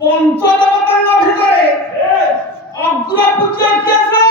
পঞ্চদেবতার ভিতরে অগ্রপূজ্য কি আছে?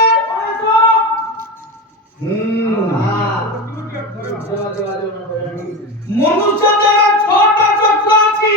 মনুষ্যদের 6টা চক্র আছে।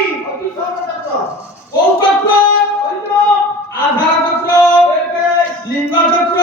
কোন চক্র? আধার চক্র, লিঙ্গ চক্র,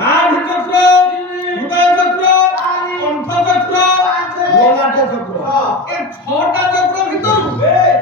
নাভি চক্র, হৃদয় চক্র, কণ্ঠ চক্র, ললাট চক্র। এই 6টা চক্র ভিতর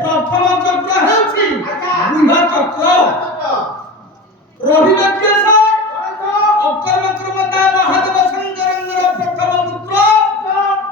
প্রথম চক্র ହେଉଛି গুহা চক্র। রহিবে কি আছে? অকর্ম কর্মদা মহাদেব শঙ্করেন্দ্র প্রথম পুত্র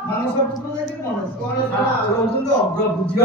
মানস পুত্র যদি মনস রହୁଛନ୍ତି অগ্রপূজ্য।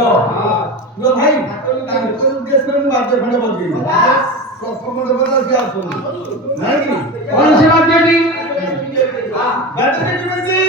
ভাই ତାଙ୍କ ଉଦ୍ଦେଶ୍ୟରେ ମୁଁ ବାଦ୍ୟ ଖଣ୍ଡେ ବଜେଇବି। ପ୍ରଥମ ଦେବତା ସିଏ ଆସନ୍ତି ନାଇଁ କି? କଣ ସେ ବାଦ୍ୟଟି? ବାଦ୍ୟଟି କେମିତି?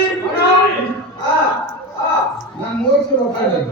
ନା ମୋର ସେ ରଖା ନାହିଁ।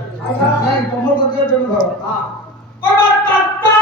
ନାଇଁ ତମ ବାଦ୍ୟ ତେଣୁ ଧର। ବାବା ତାତା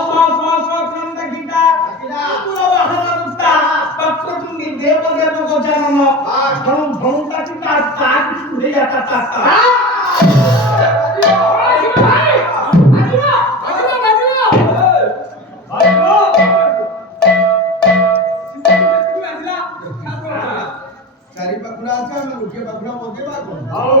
चारि पाखुड़ा আছে আমি উঠে পাখুড়া বজেবা কোন হও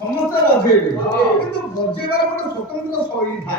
ସମସ୍ତେ ବଜେଇବେ କିନ୍ତୁ ବଜେଇବାର ଗୋଟେ ସ୍ୱତନ୍ତ୍ର ଶୈଳୀ ଥାଏ।